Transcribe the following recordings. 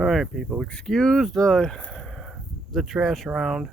All right, people, excuse the trash around.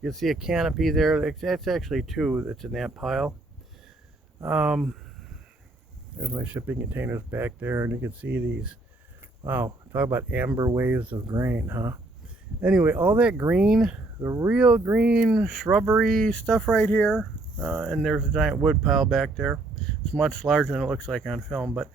You can see a canopy there. That's actually two that's in that pile. Um, there's my shipping containers back there, and you can see these. Wow, talk about amber waves of grain, huh? Anyway, all that green, the real green shrubbery stuff right here, and there's a giant wood pile back there. It's much larger than it looks like on film, but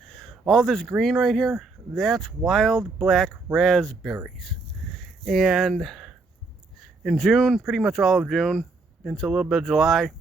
all this green right here, that's wild black raspberries. And in June, pretty much all of June, into a little bit of July,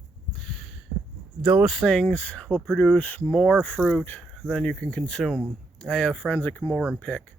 those things will produce more fruit than you can consume. I have friends that come over and pick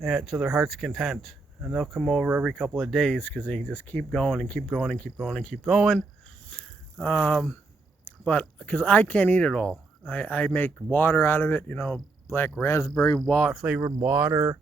to their heart's content, and they'll come over every couple of days because they just keep going and keep going and keep going and keep going. But because I can't eat it all, I make water out of it, you know, black raspberry flavored water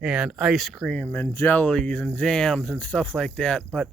and ice cream and jellies and jams and stuff like that. But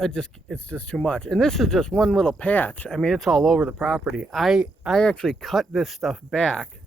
it's just too much. And this is just one little patch. I mean, it's all over the property. I actually cut this stuff back.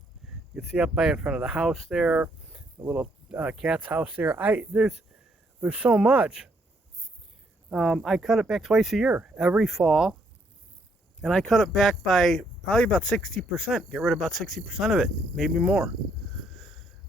You can see up by in front of the house there, the little cat's house there. There's so much. I cut it back twice a year, every fall, and I cut it back by probably about 60%. Get rid of about 60% of it, maybe more.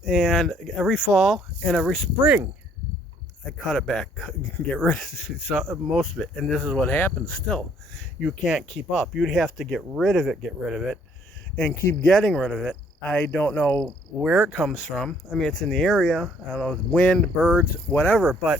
And every fall and every spring, I cut it back, get rid of most of it. And this is what happens still. You can't keep up. You'd have to get rid of it, and keep getting rid of it. I don't know where it comes from. I mean, it's in the area. I don't know, wind, birds, whatever. But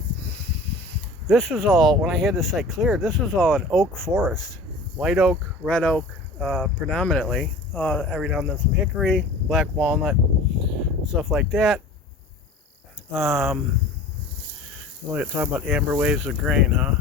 this was all, when I had the site cleared, this was all an oak forest. White oak, red oak, predominantly. Every now and then some hickory, black walnut, stuff like that. Look at talk about amber waves of grain, huh?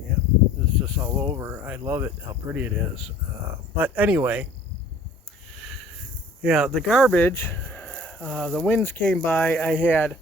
Yeah, it's just all over. I love it, how pretty it is. But anyway, yeah, the garbage, the winds came by. I had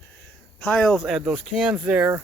piles, I had those cans there.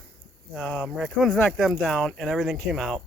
Raccoons knocked them down and everything came out.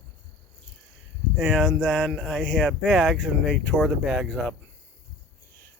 And then I had bags and they tore the bags up.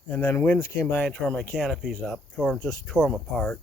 And then winds came by and tore my canopies up, just tore them apart.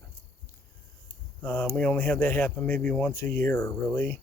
We only have that happen maybe once a year, really.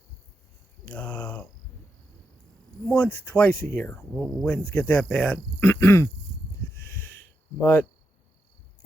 Twice a year, winds get that bad. But,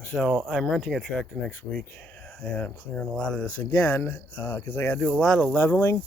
so I'm renting a tractor next week, and I'm clearing a lot of this again, because I got to do a lot of leveling.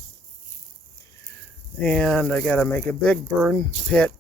And I got to make a big burn pit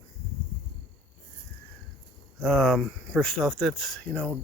for stuff that's, you know,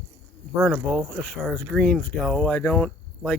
burnable as far as greens go. I don't buy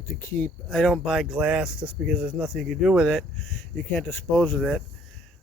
glass just because there's nothing you can do with it. You can't dispose of it.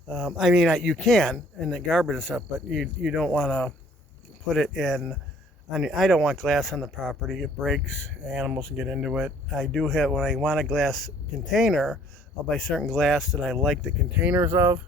I mean, you can in the garbage and stuff, but you don't want to put it in. I don't want glass on the property. It breaks. Animals can get into it. I do have, when I want a glass container, I'll buy certain glass that I like the containers of,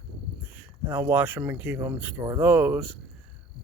and I'll wash them and keep them and store those.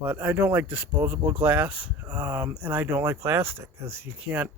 But I don't like disposable glass, and I don't like plastic because you don't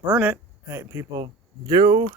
burn it. People do.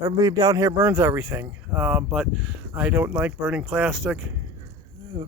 Everybody down here burns everything, but I don't like burning plastic.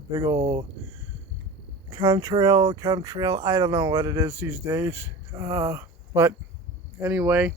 Big old chemtrail. I don't know what it is these days, but anyway.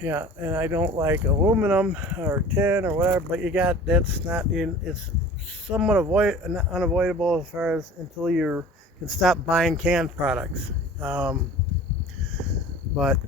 Yeah, and I don't like aluminum or tin or whatever, but it's somewhat unavoidable as far as until you can stop buying canned products. But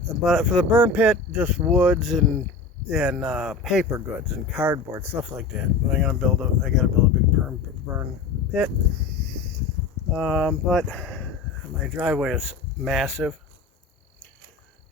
for the burn pit, just woods and paper goods and cardboard, stuff like that. But I gotta build a big burn pit. But my driveway is massive.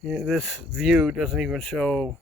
This view doesn't even show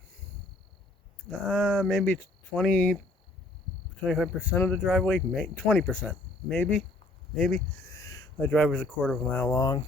maybe 25% of the driveway, 20%, maybe. My driveway's a quarter of a mile long,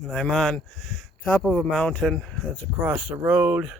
and I'm on top of a mountain that's across the road,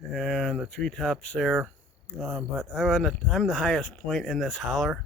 and the treetops there. But I'm the highest point in this holler.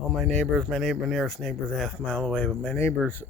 All my neighbors, my nearest neighbor's a half mile away, but my neighbors,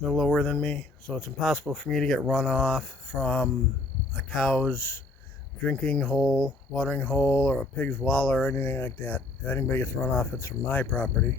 they're lower than me, so it's impossible for me to get runoff from a cow's drinking hole, watering hole, or a pig's wallow or anything like that. If anybody gets run off, it's from my property.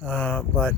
But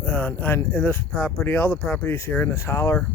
in this property, all the properties here in this holler,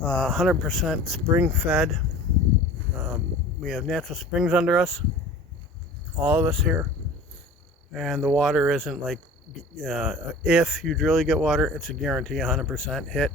100% spring fed. We have natural springs under us, all of us here, and the water isn't like, if you really get water, it's a guarantee 100% hit.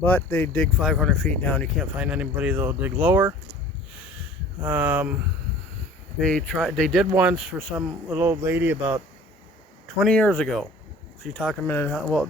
But they dig 500 feet down. You can't find anybody that'll dig lower. They did once for some little old lady about 20 years ago. She talked to me, well,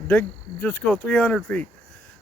just go 300 feet.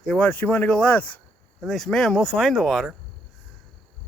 She wanted to go less. And they said, ma'am, we'll find the water,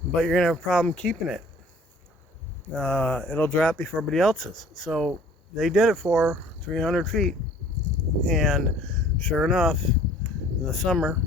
but you're gonna have a problem keeping it. It'll drop before everybody else's. So they did it for 300 feet. And sure enough, in the summer,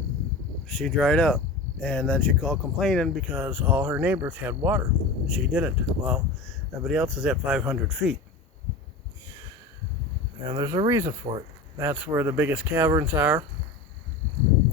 she dried up. And then she called complaining because all her neighbors had water. She didn't. Well, everybody else is at 500 feet. And there's a reason for it. That's where the biggest caverns are.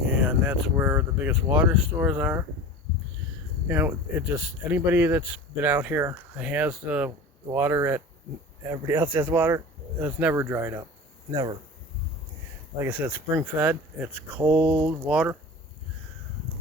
And that's where the biggest water stores are. You know, anybody that's been out here and has the water everybody else has water, it's never dried up. Never. Like I said, spring fed. It's cold water.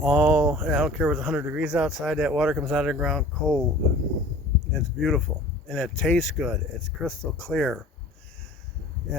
I don't care if it's 100 degrees outside, that water comes out of the ground cold. It's beautiful. And it tastes good. It's crystal clear.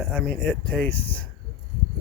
I mean, it tastes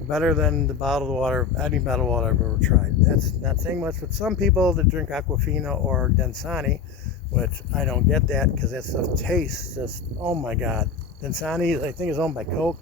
better than the bottled water, any bottled water I've ever tried. That's not saying much, but some people that drink Aquafina or Densani, which I don't get that because that stuff tastes just, oh my God. Densani, I think, is owned by Coke.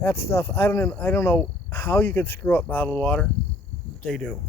That stuff, I don't know how you could screw up bottled water. They do.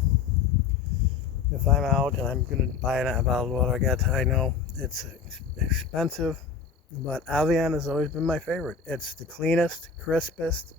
If I'm out and I'm going to buy a bottled water, I know it's expensive, but Evian has always been my favorite. It's the cleanest, crispest,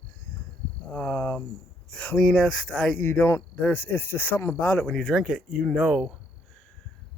cleanest. It's just something about it. When you drink it, you know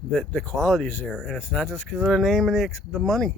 that the quality's there, and it's not just because of the name and the money.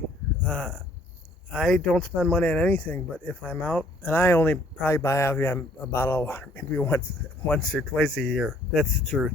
I don't spend money on anything, but if I'm out, and I only probably buy Evian a bottle of water maybe once or twice a year. That's the truth.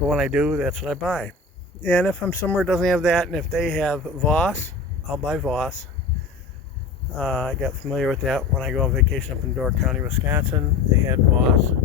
But when I do, that's what I buy. And if I'm somewhere that doesn't have that, and if they have Voss, I'll buy Voss. I got familiar with that when I go on vacation up in Door County, Wisconsin. They had Voss. Still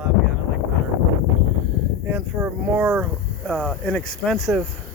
Evian, I like better. And for a more inexpensive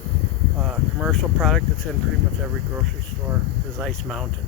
commercial product that's in pretty much every grocery store is Ice Mountain.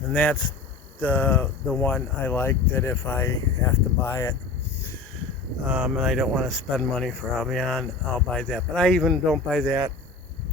And that's the one I like, that if I have to buy it, and I don't want to spend money for Evian, I'll buy that. But I even don't buy that.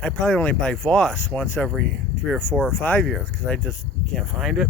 I probably only buy Voss once every 3 or 4 or 5 years because I just can't find it.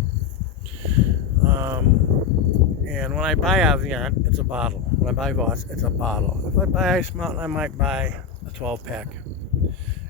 And when I buy Evian, it's a bottle. When I buy Voss, it's a bottle. If I buy Ice Mountain, I might buy a 12-pack.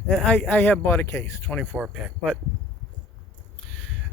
And I have bought a case, 24-pack, but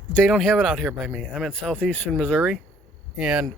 they don't have it out here by me. I'm in southeastern Missouri, and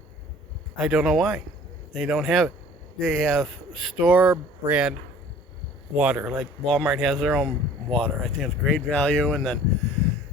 I don't know why. They don't have it. They have store brand water, like Walmart has their own water. I think it's great value, and then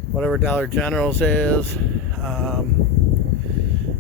whatever Dollar General's is,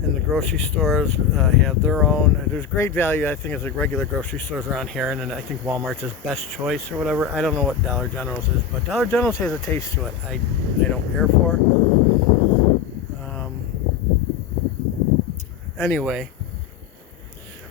and the grocery stores have their own. There's great value, I think, as the regular grocery stores around here, and then I think Walmart's is Best Choice or whatever. I don't know what Dollar General's is, but Dollar General's has a taste to it I don't care for. Anyway,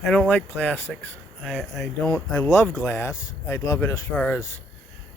I don't like plastics. I love glass. I love it as far as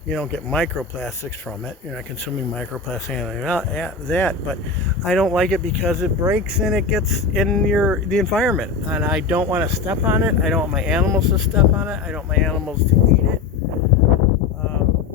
you don't get microplastics from it. You're not consuming microplastics or anything like that. But I don't like it because it breaks and it gets in the environment. And I don't want to step on it. I don't want my animals to step on it. I don't want my animals to eat it.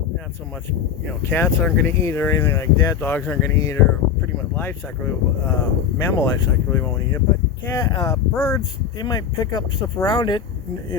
Not so much, cats aren't going to eat it or anything like that. Dogs aren't going to eat it, or pretty much livestock, mammal livestock really won't eat it. But birds, they might pick up stuff around it.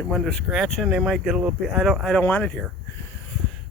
When they're scratching, they might get a little bit. I don't want it here.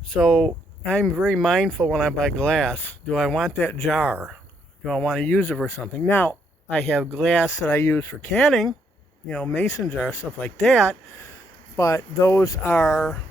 So I'm very mindful when I buy glass. Do I want that jar? Do I want to use it for something? Now, I have glass that I use for canning, mason jars, stuff like that. But those are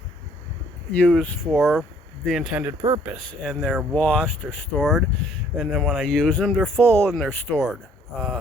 used for the intended purpose, and they're washed or stored, and then when I use them, they're full and they're stored.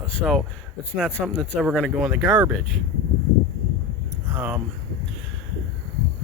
So It's not something that's ever going to go in the garbage.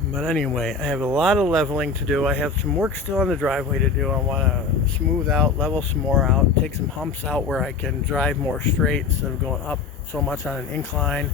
But anyway, I have a lot of leveling to do. I have some work still on the driveway to do. I want to smooth out, level some more out, take some humps out where I can drive more straight instead of going up so much on an incline.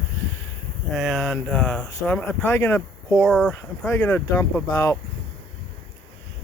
And so I'm probably going to dump about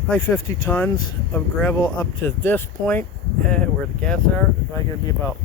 probably 50 tons of gravel up to this point where the cats are. It's probably going to be about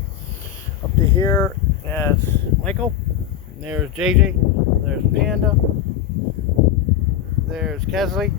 up to here. That's Michael. There's JJ. There's Panda. There's Kesley.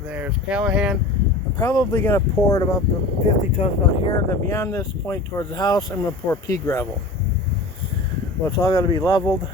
There's Callahan. I'm probably going to pour it about the 50 tons about here. Then beyond this point towards the house, I'm going to pour pea gravel. Well, it's all got to be leveled.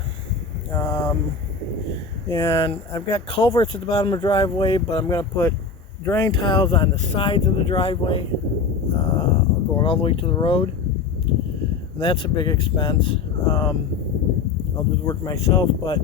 And I've got culverts at the bottom of the driveway, but I'm going to put drain tiles on the sides of the driveway, going all the way to the road. And that's a big expense. I'll do the work myself, but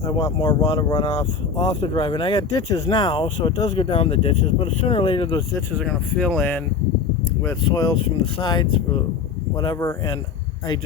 I want more water runoff off the driveway. And I got ditches now, so it does go down the ditches, but sooner or later those ditches are going to fill in with soils from the sides, or whatever, and I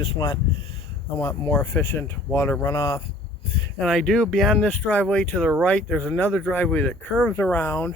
want more efficient water runoff. And I do, beyond this driveway to the right, there's another driveway that curves around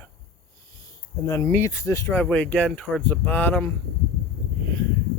and then meets this driveway again towards the bottom.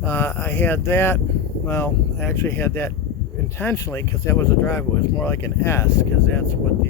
I had that, well, I actually had that intentionally because that was a driveway. It's more like an S because that's what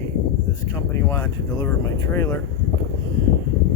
this company wanted to deliver my trailer,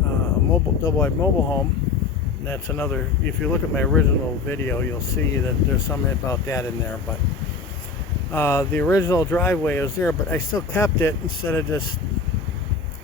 a double-wide mobile home. And that's another, if you look at my original video, you'll see that there's something about that in there. But the original driveway was there, but I still kept it instead of just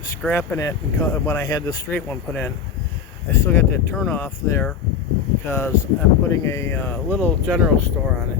scrapping it. And when I had the straight one put in, I still got that turnoff there because I'm putting a little general store on it.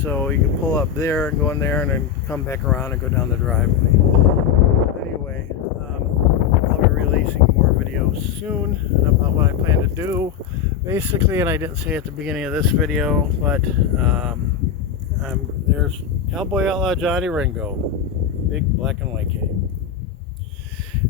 So you can pull up there and go in there and then come back around and go down the driveway. Anyway, I'll be releasing more videos soon about what I plan to do. Basically, and I didn't say at the beginning of this video, but there's Cowboy Outlaw Johnny Ringo, big black and white cape.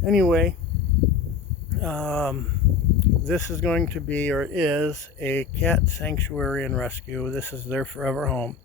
Anyway, this is going to be, or is, a cat sanctuary and rescue. This is their forever home.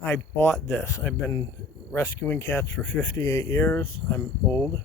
I bought this. I've been rescuing cats for 58 years. I'm old.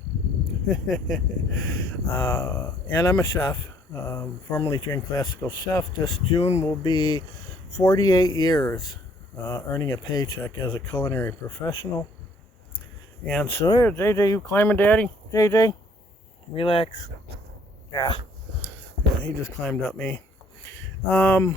And I'm a chef, formerly trained classical chef. This June will be 48 years earning a paycheck as a culinary professional. And so here, JJ, you climbing, Daddy? JJ, relax. Yeah, he just climbed up me. But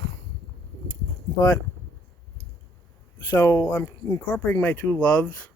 so I'm incorporating my two loves.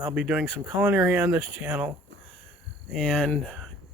I'll be doing some culinary on this channel and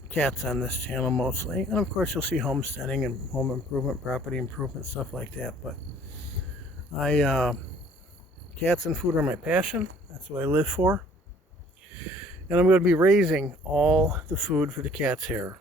cats on this channel mostly. And of course you'll see homesteading and home improvement, property improvement, stuff like that. But cats and food are my passion. That's what I live for. And I'm going to be raising all the food for the cats here.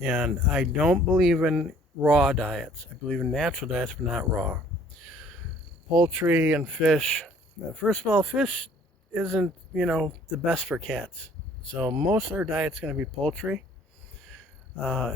And I don't believe in raw diets. I believe in natural diets, but not raw. Poultry and fish. First of all, fish isn't, the best for cats. So most of our diet's going to be poultry.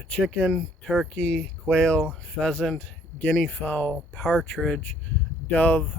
Chicken, turkey, quail, pheasant, guinea fowl, partridge, dove,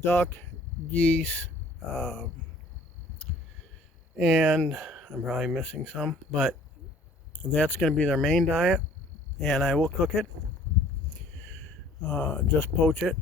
duck, geese, and I'm probably missing some, but that's going to be their main diet. And I will cook it, just poach it,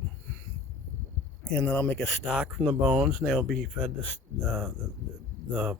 and then I'll make a stock from the bones, and they'll be fed the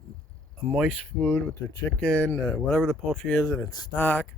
moist food with the chicken, whatever the poultry is, and its stock.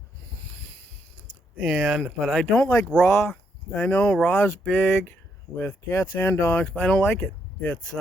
But I don't like raw. I know raw is big with cats and dogs, but I don't like it. It's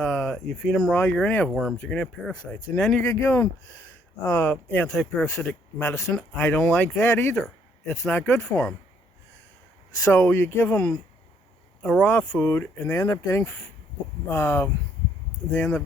you feed them raw, you're gonna have worms, you're gonna have parasites, and then you can give them anti-parasitic medicine. I don't like that either. It's not good for them. So you give them a raw food, and they end up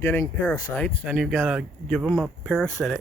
getting parasites, and you've got to give them a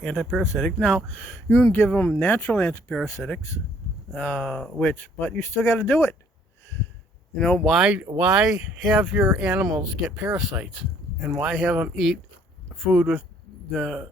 anti-parasitic. Now, you can give them natural antiparasitics, but you still got to do it. Why have your animals get parasites, and why have them eat food with the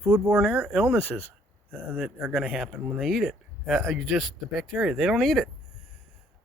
foodborne illnesses that are going to happen when they eat it? The bacteria, they don't eat it.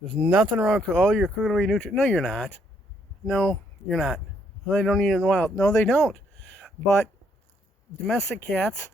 There's nothing wrong with, oh, you're cooking away nutrients. No, you're not. No, you're not. Well, they don't eat it in the wild. No, they don't. But domestic cats,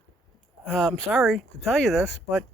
I'm sorry to tell you this, but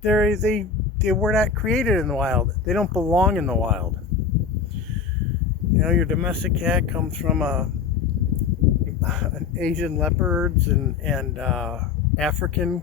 they were not created in the wild. They don't belong in the wild. You know, your domestic cat comes from an Asian leopards and African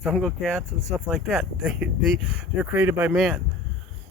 jungle cats and stuff like that. They're created by man.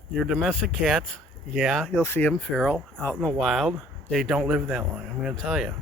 Your domestic cats, yeah, you'll see them feral out in the wild. They don't live that long. I'm going to tell you.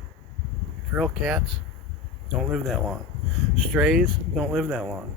Feral cats don't live that long. Strays don't live that long.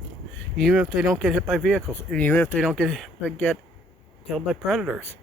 Even if they don't get hit by vehicles, even if they don't get killed by predators,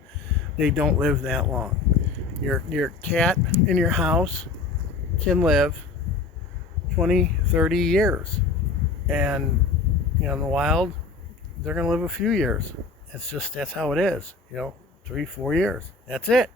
they don't live that long. Your cat in your house can live 20, 30 years. And, you know, in the wild, they're going to live a few years. That's how it is. You know, 3, 4 years. That's it.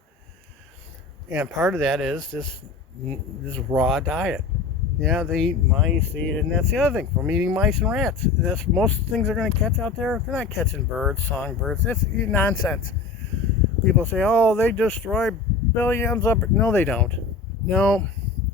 And part of that is this raw diet. Yeah, they eat mice, and that's the other thing. From eating mice and rats. That's most things they're going to catch out there. They're not catching birds, songbirds. That's nonsense. People say, oh, they destroy billions of... No, they don't. No,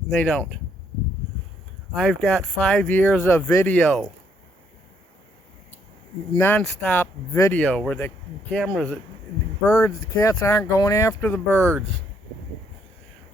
they don't. I've got 5 years of video. Non-stop video where the cameras... Birds, the cats aren't going after the birds.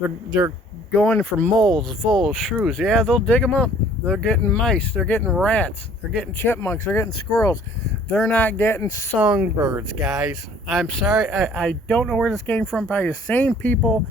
They're going for moles, voles, shrews. Yeah, they'll dig them up. They're getting mice. They're getting rats. They're getting chipmunks. They're getting squirrels. They're not getting songbirds, guys. I'm sorry. I don't know where this came from. Probably the same people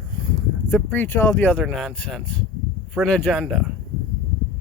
that preach all the other nonsense for an agenda.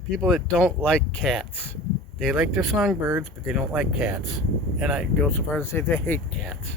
People that don't like cats. They like their songbirds, but they don't like cats. And I go so far as to say they hate cats.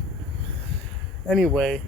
Anyway,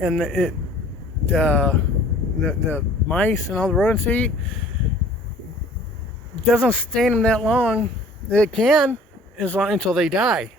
and the mice and all the rodents they eat doesn't sustain them that long. It can, until they die,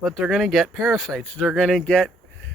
but they're going to get parasites. They're going to get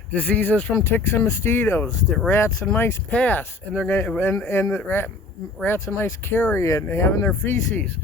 diseases from ticks and mosquitoes that rats and mice pass, and they're going to, and the rats and mice carry it and have in their feces.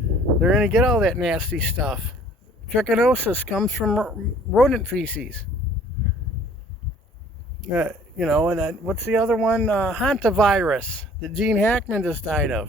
They're going to get all that nasty stuff. Trichinosis comes from rodent feces. You know, and then what's the other one? Hantavirus that Gene Hackman just died of.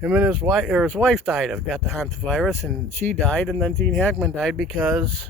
Him and his wife died of, got the hantavirus, and she died, and then Gene Hackman died because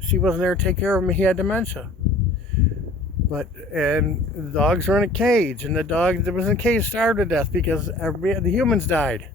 she wasn't there to take care of him. He had dementia. And the dogs were in a cage, and the dog that was in a cage starved to death because the humans died.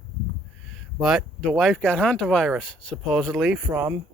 But the wife got hantavirus, supposedly from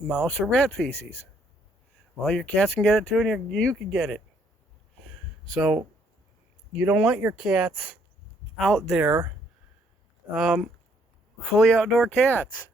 mouse or rat feces. Well, your cats can get it too, and you can get it. So you don't want your cats out there, fully outdoor cats.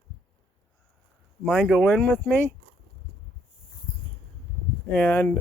Mine go in with me, and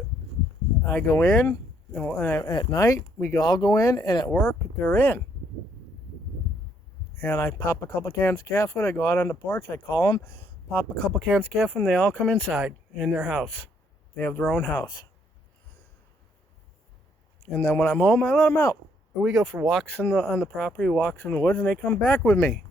I go in, and at night we all go in, and at work they're in. And I pop a couple cans of cat food. I go out on the porch, I call them, pop a couple cans of cat food, and they all come inside in their house. They have their own house. And then when I'm home, I let them out. And we go for walks on the property, walks in the woods, and they come back with me.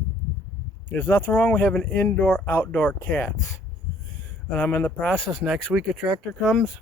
There's nothing wrong with having indoor-outdoor cats. And I'm in the process. Next week a tractor comes.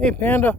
Hey, Panda.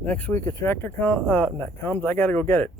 Next week a tractor comes. I got to go get it.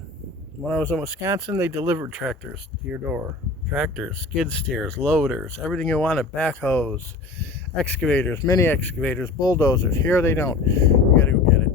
When I was in Wisconsin, they delivered tractors to your door. Tractors, skid steers, loaders, everything you wanted, backhoes, excavators, mini excavators, bulldozers. Here they don't. You got to go get it.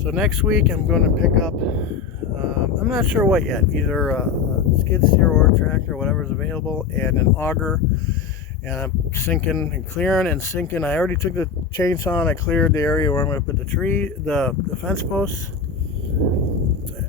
So next week I'm going to pick up, I'm not sure what yet, either a skid steer or a tractor, whatever's available, and an auger. And I'm sinking and clearing and sinking. I already took the chainsaw and I cleared the area where I'm going to put the fence posts.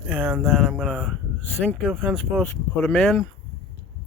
And then I'm going to sink the fence posts, put them in.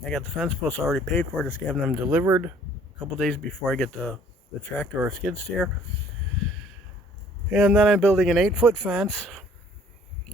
I got the fence posts already paid for, just having them delivered a couple days before I get the tractor or skid steer. And then I'm building an 8-foot fence.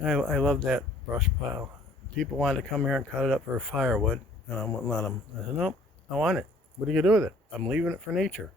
I love that brush pile. People wanted to come here and cut it up for firewood, and I wouldn't let them. I said, nope, I want it. What are you going to do with it? I'm leaving it for nature.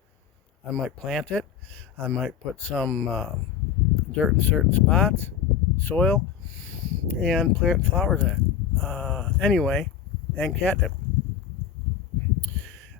I might plant it. I might put some dirt in certain spots, soil, and plant flowers in it. Anyway, and catnip.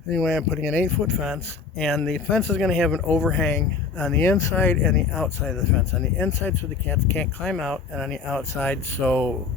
Anyway, I'm putting an 8-foot fence, and the fence is going to have an overhang on the inside and the outside of the fence. On the inside so the cats can't climb out, and on the outside so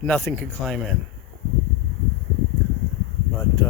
nothing can climb in. But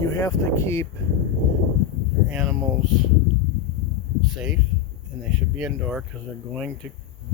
you have to keep your animals safe, and they should be indoor because they're going to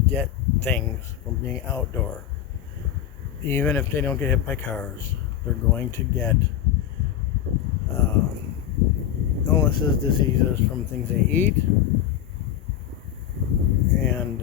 get things from being outdoor. Even if they don't get hit by cars, they're going to get illnesses, diseases from things they eat. And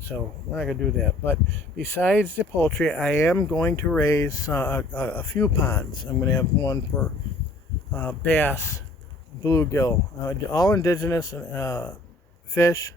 so we're not going to do that. But besides the poultry, I am going to raise a few ponds. I'm going to have one for bass, bluegill, all indigenous fish.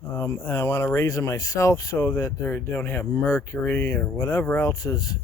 And I want to raise them myself so that they don't have mercury or whatever else is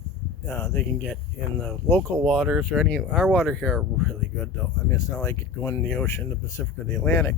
they can get in the local waters or any. Our water here are really good though. I mean, it's not like going in the ocean, the Pacific or the Atlantic.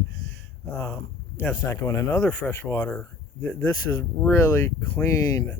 That's not going in other fresh water. This is really clean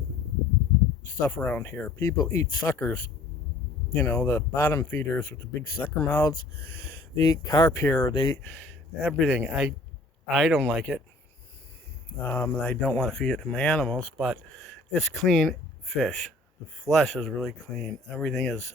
stuff around here. People eat suckers, you know, the bottom feeders with the big sucker mouths. They eat carp here. They eat everything. I don't like it. And I don't want to feed it to my animals, but it's clean fish. The flesh is really clean. Everything is,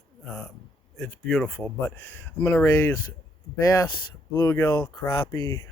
it's beautiful. But I'm going to raise bass, bluegill, crappie,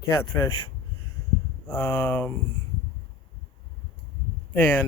catfish, and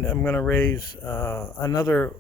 I'm going to raise another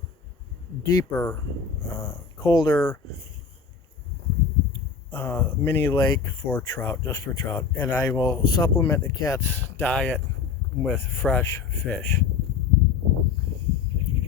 deeper, colder mini lake for trout, just for trout. And I will supplement the cat's diet with fresh fish.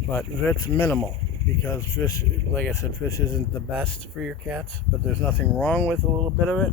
But it's minimal because fish, like I said, fish isn't the best for your cats, but there's nothing wrong with a little bit of it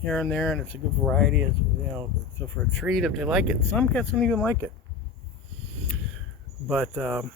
here and there, and it's a good variety. It's, you know, so for a treat if they like it. Some cats don't even like it. But I'll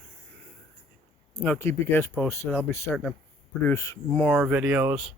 keep you guys posted. I'll be starting to produce more videos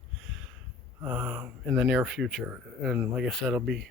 in the near future, and like I said, it'll be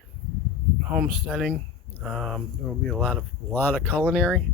homesteading. There will be a lot of culinary.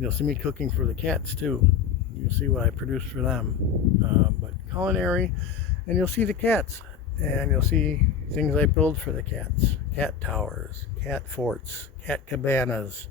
You'll see me cooking for the cats too. You'll see what I produce for them, but culinary, and you'll see the cats, and you'll see things I build for the cats: cat towers, cat forts, cat cabanas,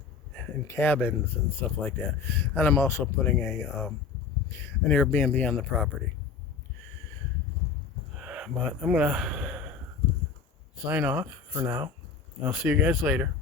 and cabins and stuff like that. And I'm also putting an Airbnb on the property. But I'm gonna sign off for now. I'll see you guys later.